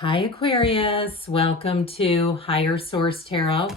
Hi Aquarius, welcome to Higher Source Tarot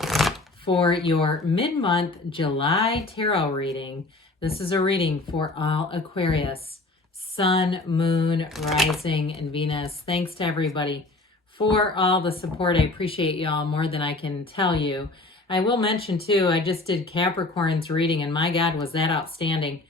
for your mid-month July tarot reading. This is a reading for all Aquarius, Sun, Moon, Rising, and Venus. Thanks to everybody for all the support. I appreciate y'all more than I can tell you. I will mention too, I just did Capricorn's reading and my God, was that outstanding.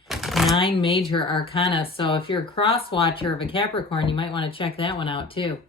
9 major arcana. So if you're a cross watcher of a Capricorn, you might want to check that one out too.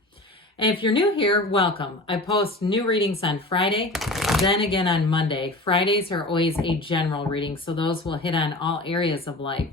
And if you're new here, welcome. I post new readings on Friday, then again on Monday. Fridays are always a general reading, so those will hit on all areas of life.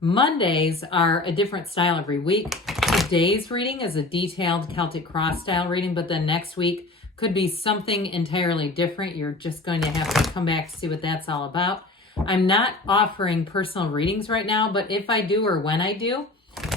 Mondays are a different style every week. Today's reading is a detailed Celtic cross style reading, but then next week could be something entirely different. You're just going to have to come back to see what that's all about. I'm not offering personal readings right now, but if I do or when I do,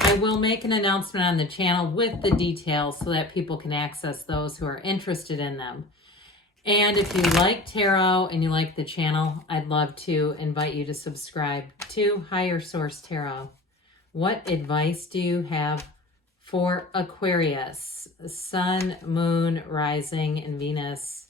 I will make an announcement on the channel with the details so that people can access those who are interested in them. And if you like tarot and you like the channel, I'd love to invite you to subscribe to Higher Source Tarot. What advice do you have for Aquarius, Sun, Moon, Rising, and Venus?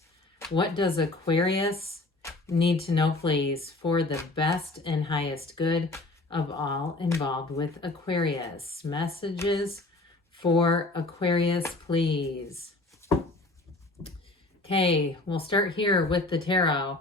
What does Aquarius need to know, please, for the best and highest good of all involved with Aquarius? Messages for Aquarius, please. Okay, we'll start here with the tarot,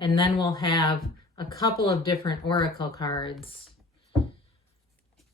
and then we'll have a couple of different oracle cards.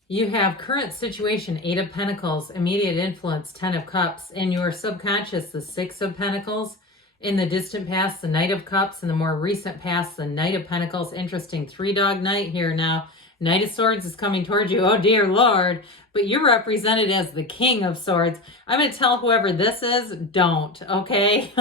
You have current situation, 8 of Pentacles, immediate influence, 10 of Cups, and your subconscious, the 6 of Pentacles. In the distant past, the Knight of Cups. In the more recent past, the Knight of Pentacles. Interesting 3-dog night here now. Knight of Swords is coming towards you. Oh, dear Lord. But you're represented as the King of Swords. I'm going to tell whoever this is, don't, okay?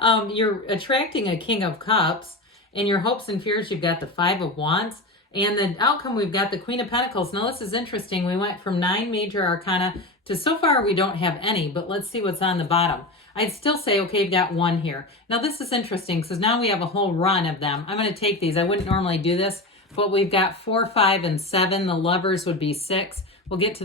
You're attracting a King of Cups. In your hopes and fears, you've got the 5 of Wands. And the outcome, we've got the Queen of Pentacles. Now, this is interesting. We went from 9 major arcana to so far we don't have any, but let's see what's on the bottom. I'd still say, okay, we've got 1 here. Now, this is interesting because now we have a whole run of them. I'm going to take these. I wouldn't normally do this, but we've got 4, 5, and 7. The Lovers would be 6. We'll get to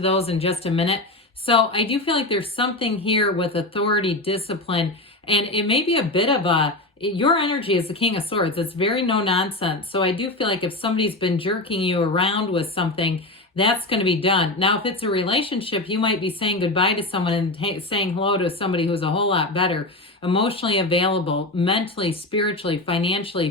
those in just a minute. So I do feel like there's something here with authority, discipline, and it may be a bit of your energy is the King of Swords. It's very no nonsense. So I do feel like if somebody's been jerking you around with something, that's going to be done. Now, if it's a relationship, you might be saying goodbye to someone and saying hello to somebody who's a whole lot better, emotionally available, mentally, spiritually, financially,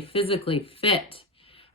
physically fit.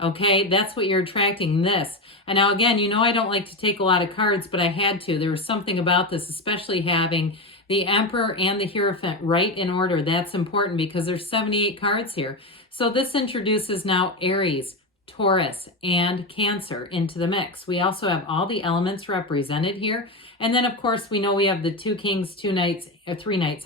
Okay, that's what you're attracting this. And now again, you know I don't like to take a lot of cards, but I had to. There was something about this, especially having the Emperor and the Hierophant right in order. That's important because there's 78 cards here. So this introduces now Aries, Taurus, and Cancer into the mix. We also have all the elements represented here. And then, of course, we know we have the 2 kings, 2 knights, 3 knights,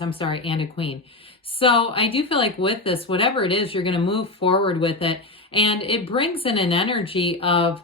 and a queen. So I do feel like with this, whatever it is, you're going to move forward with it. And it brings in an energy of,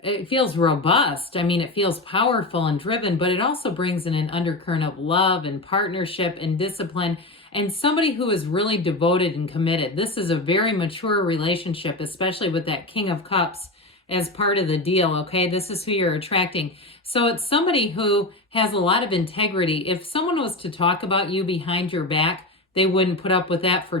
it feels robust. I mean, it feels powerful and driven, but it also brings in an undercurrent of love and partnership and discipline and somebody who is really devoted and committed. This is a very mature relationship, especially with that King of Cups as part of the deal, okay? This is who you're attracting. So it's somebody who has a lot of integrity. If someone was to talk about you behind your back, they wouldn't put up with that for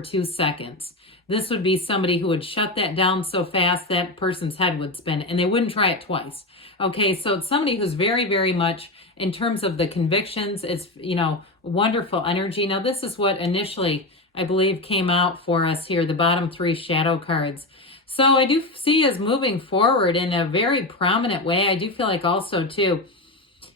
2 seconds. This would be somebody who would shut that down so fast that person's head would spin and they wouldn't try it twice. Okay, so it's somebody who's very, very much in terms of the convictions, it's, you know, wonderful energy. Now, this is what initially, I believe, came out for us here, the bottom 3 shadow cards. So I do see us moving forward in a very prominent way. I do feel like also, too,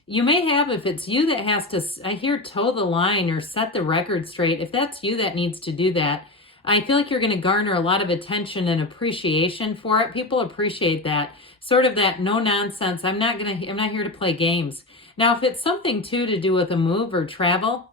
you may have, if it's you that has to, I hear toe the line or set the record straight. If that's you that needs to do that, I feel like you're going to garner a lot of attention and appreciation for it. People appreciate that. Sort of that no nonsense. I'm not here to play games. Now, if it's something too to do with a move or travel,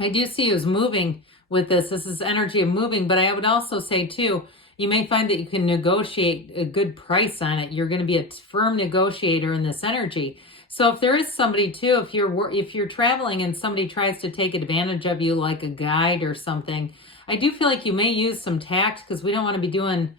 I do see you as moving with this. This is energy of moving, but I would also say too, you may find that you can negotiate a good price on it. You're going to be a firm negotiator in this energy. So if there is somebody too, if you're traveling and somebody tries to take advantage of you like a guide or something, I do feel like you may use some tact because we don't want to be doing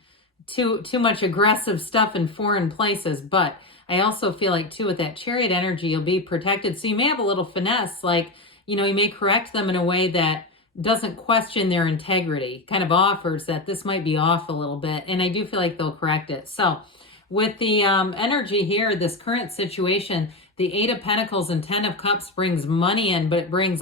too much aggressive stuff in foreign places. But I also feel like too with that Chariot energy, you'll be protected. So you may have a little finesse, like you know, you may correct them in a way that doesn't question their integrity, kind of offers that this might be off a little bit. And I do feel like they'll correct it. So with the energy here, this current situation, the Eight of Pentacles and Ten of Cups brings money in, but it brings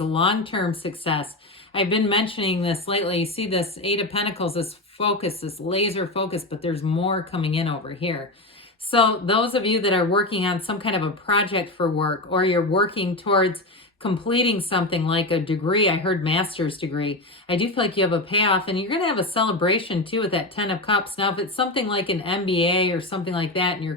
long-term success. I've been mentioning this lately. You see this Eight of Pentacles, this focus, this laser focus, but there's more coming in over here. So those of you that are working on some kind of a project for work, or you're working towards completing something like a degree, I heard master's degree, I do feel like you have a payoff, and you're going to have a celebration too with that Ten of Cups. Now, if it's something like an MBA or something like that, and you're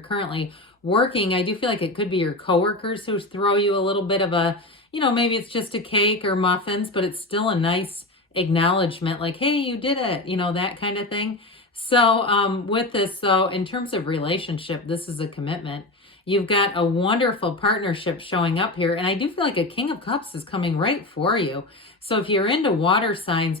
currently working, I do feel like it could be your coworkers who throw you a little bit of a, you know, maybe it's just a cake or muffins, but it's still a nice acknowledgement, like, hey, you did it, you know, that kind of thing. So with this, though, in terms of relationship, this is a commitment. You've got a wonderful partnership showing up here. And I do feel like a King of Cups is coming right for you. So if you're into water signs,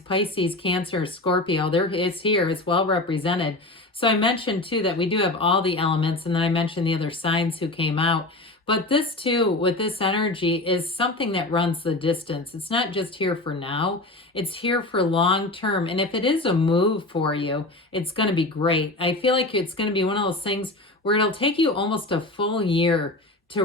Pisces, Cancer, Scorpio, there it's here. It's well represented. So I mentioned, too, that we do have all the elements. And then I mentioned the other signs who came out. But this, too, with this energy is something that runs the distance. It's not just here for now. It's here for long term. And if it is a move for you, it's going to be great. I feel like it's going to be one of those things where it'll take you almost a full year to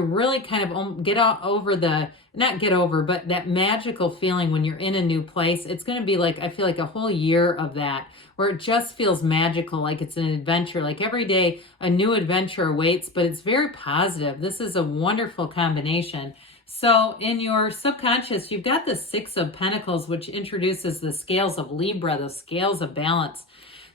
really kind of get over the, not get over, but that magical feeling when you're in a new place. It's going to be like, I feel like a whole year of that, where it just feels magical, like it's an adventure, like every day a new adventure awaits, but it's very positive. This is a wonderful combination. So in your subconscious, you've got the Six of Pentacles, which introduces the scales of Libra, the scales of balance.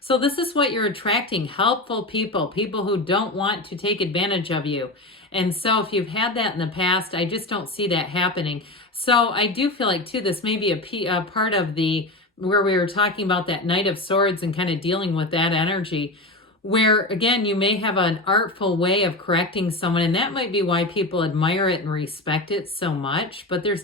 So this is what you're attracting: helpful people, people who don't want to take advantage of you. And so if you've had that in the past, I just don't see that happening. So I do feel like, too, this may be a part of the, where we were talking about that Knight of Swords and kind of dealing with that energy, where, again, you may have an artful way of correcting someone, and that might be why people admire it and respect it so much. But there's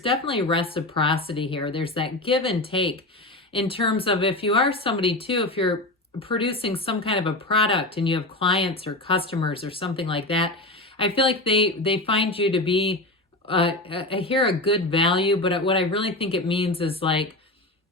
definitely reciprocity here. There's that give and take in terms of, if you are somebody, too, if you're producing some kind of a product and you have clients or customers or something like that, I feel like they find you to be, I hear a good value, but what I really think it means is like,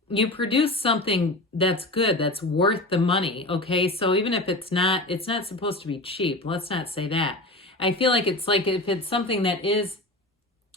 you produce something that's good, that's worth the money, okay? So even if it's not supposed to be cheap. Let's not say that. I feel like it's like, if it's something that is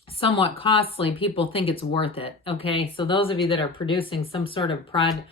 somewhat costly, people think it's worth it, okay? So those of you that are producing some sort of product,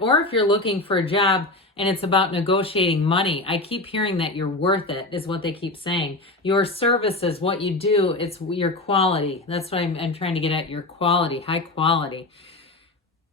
or if you're looking for a job and it's about negotiating money, I keep hearing that you're worth it, is what they keep saying. Your services, what you do, it's your quality. That's what I'm trying to get at, your quality, high quality.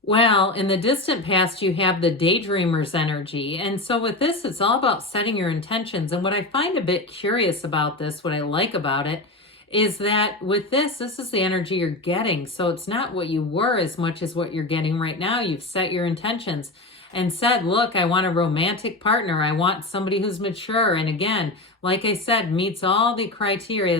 Well, in the distant past, you have the daydreamer's energy. And so with this, it's all about setting your intentions. And what I find a bit curious about this, what I like about it, is that with this is the energy you're getting. So it's not what you were as much as what you're getting right now. You've set your intentions and said, look, I want a romantic partner. I want somebody who's mature. And again, like I said, meets all the criteria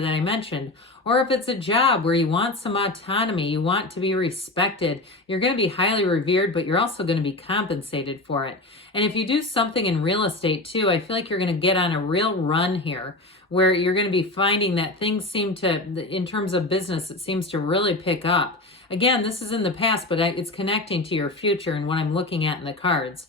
that I mentioned. Or if it's a job where you want some autonomy, you want to be respected, you're going to be highly revered, but you're also going to be compensated for it. And if you do something in real estate too, I feel like you're going to get on a real run here, where you're going to be finding that things seem to, in terms of business, it seems to really pick up. Again, this is in the past, but it's connecting to your future and what I'm looking at in the cards.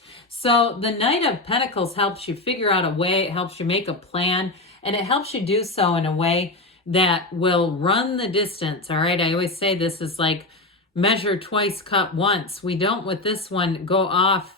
So the Knight of Pentacles helps you figure out a way, it helps you make a plan, and it helps you do so in a way that will run the distance, all right? I always say this is like measure twice, cut once. We don't, with this one, go off,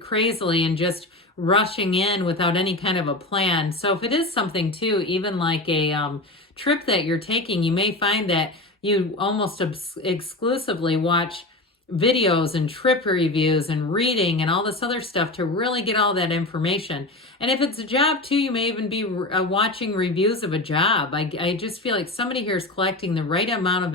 crazily and just rushing in without any kind of a plan. So if it is something too, even like a trip that you're taking, you may find that you almost exclusively watch videos and trip reviews and reading and all this other stuff to really get all that information. And if it's a job too, you may even be watching reviews of a job. I just feel like somebody here is collecting the right amount of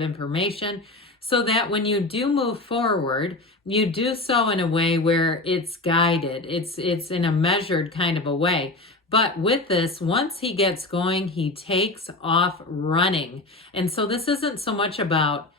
information so that when you do move forward, you do so in a way where it's guided. It's in a measured kind of a way. But with this, once he gets going, he takes off running. And so this isn't so much about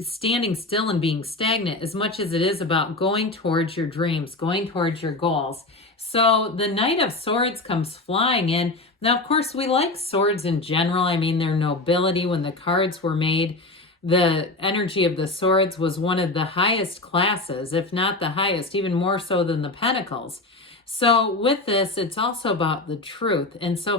standing still and being stagnant as much as it is about going towards your dreams, going towards your goals. So the Knight of Swords comes flying in. Now, of course, we like swords in general. I mean, their nobility when the cards were made. the energy of the swords was one of the highest classes, if not the highest, even more so than the pentacles. So with this, it's also about the truth. And so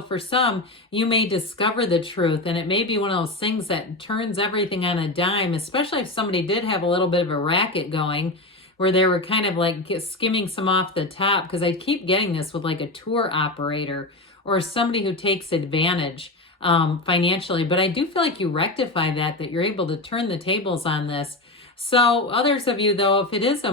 for some, you may discover the truth, and it may be one of those things that turns everything on a dime, especially if somebody did have a little bit of a racket going where they were kind of like skimming some off the top, because I keep getting this with like a tour operator or somebody who takes advantage financially. But I do feel like you rectify that you're able to turn the tables on this. So others of you, though, if it is a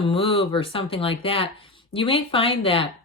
move or something like that, you may find that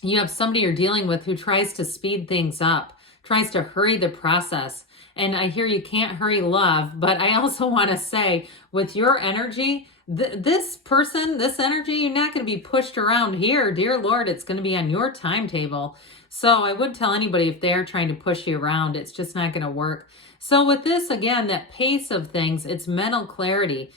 you have somebody you're dealing with who tries to speed things up, tries to hurry the process. And I hear you can't hurry love, but I also want to say with your energy, this person, this energy, you're not going to be pushed around here. Dear Lord, it's going to be on your timetable. So I would tell anybody if they're trying to push you around, it's just not going to work. So with this, again, that pace of things, it's mental clarity.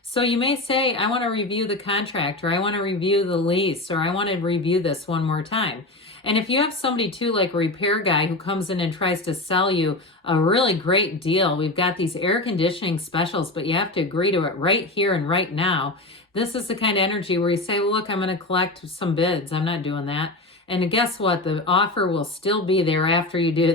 So you may say, I want to review the contract, or I want to review the lease, or I want to review this one more time. And if you have somebody too, like a repair guy who comes in and tries to sell you a really great deal, we've got these air conditioning specials, but you have to agree to it right here and right now. This is the kind of energy where you say, well, look, I'm going to collect some bids. I'm not doing that. And guess what? The offer will still be there after you do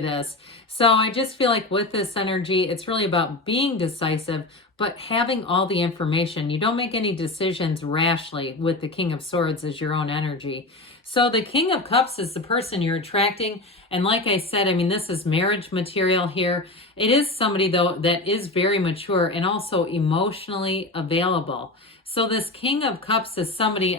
this. So I just feel like with this energy, it's really about being decisive, but having all the information. You don't make any decisions rashly with the King of Swords as your own energy. So the King of Cups is the person you're attracting. And like I said, I mean, this is marriage material here. It is somebody, though, that is very mature and also emotionally available. So this King of Cups is somebody,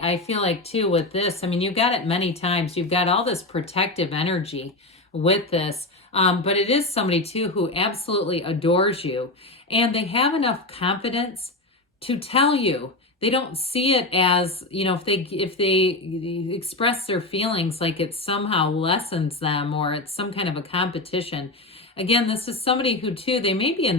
I feel like, too, with this. I mean, you've got it many times. You've got all this protective energy with this. But it is somebody, too, who absolutely adores you. And they have enough confidence to tell you. They don't see it as, you know, if they express their feelings like it somehow lessens them or it's some kind of a competition. Again, this is somebody who, too, they may be in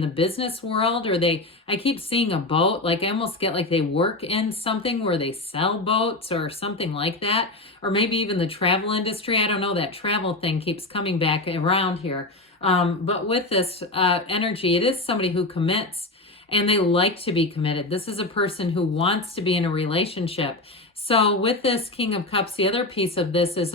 the business world, or I keep seeing a boat, like I almost get like they work in something where they sell boats or something like that, or maybe even the travel industry. I don't know, that travel thing keeps coming back around here. But with this energy, it is somebody who commits, and they like to be committed. This is a person who wants to be in a relationship. So with this King of Cups, the other piece of this is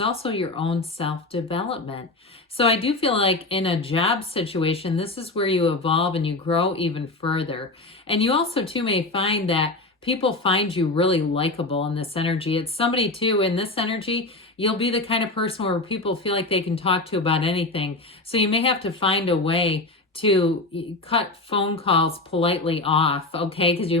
also your own self-development. So I do feel like in a job situation, this is where you evolve and you grow even further. And you also, too, may find that people find you really likable in this energy. It's somebody, too, in this energy, you'll be the kind of person where people feel like they can talk to about anything. So you may have to find a way to cut phone calls politely off, okay? Because you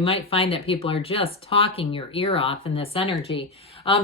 might find that people are just talking your ear off in this energy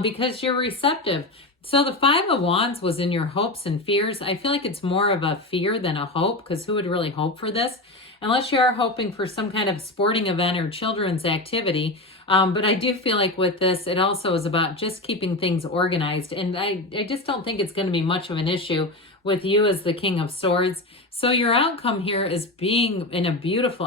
because you're receptive. So the Five of Wands was in your hopes and fears. I feel like it's more of a fear than a hope, because who would really hope for this? Unless you are hoping for some kind of sporting event or children's activity. But I do feel like with this, it also is about just keeping things organized. And I just don't think it's going to be much of an issue with you as the King of Swords. So your outcome here is being in a beautiful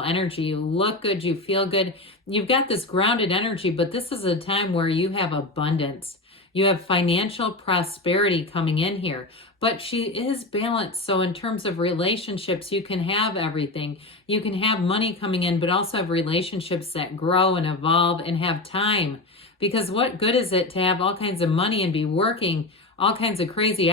energy. You look good, you feel good. You've got this grounded energy, but this is a time where you have abundance. You have financial prosperity coming in here, but she is balanced. So in terms of relationships, you can have everything. You can have money coming in, but also have relationships that grow and evolve and have time. Because what good is it to have all kinds of money and be working all kinds of crazy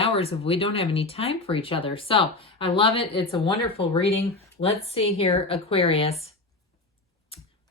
hours if we don't have any time for each other? So I love it. It's a wonderful reading. Let's see here, Aquarius,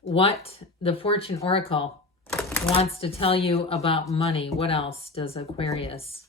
what the Fortune Oracle wants to tell you about money. What else does Aquarius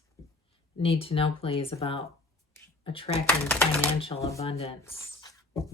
need to know, please, about attracting financial abundance? All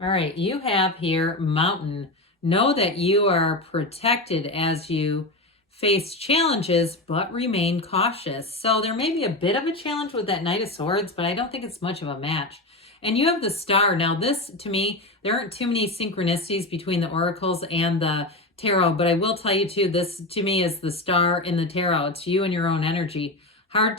right, you have here Mountain. Know that you are protected as you face challenges, but remain cautious. So there may be a bit of a challenge with that Knight of Swords, but I don't think it's much of a match. And you have the Star. Now this, to me, there aren't too many synchronicities between the oracles and the tarot, but I will tell you too, this to me is the Star in the tarot. It's you and your own energy. Hard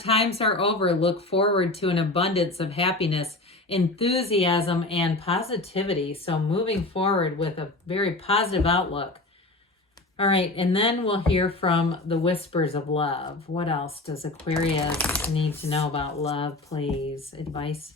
times are over. Look forward to an abundance of happiness, enthusiasm, and positivity. So moving forward with a very positive outlook. All right, and then we'll hear from the Whispers of Love. What else does Aquarius need to know about love, please? Advice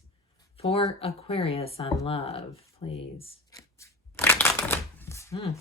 for Aquarius on love, please. All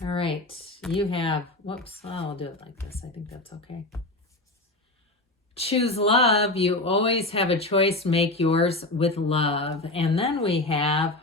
right, you have, whoops, I'll do it like this. I think that's okay. Choose love. You always have a choice. Make yours with love. And then we have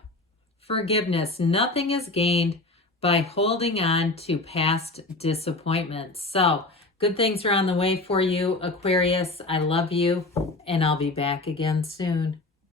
forgiveness. Nothing is gained by holding on to past disappointments. So good things are on the way for you, Aquarius. I love you, and I'll be back again soon.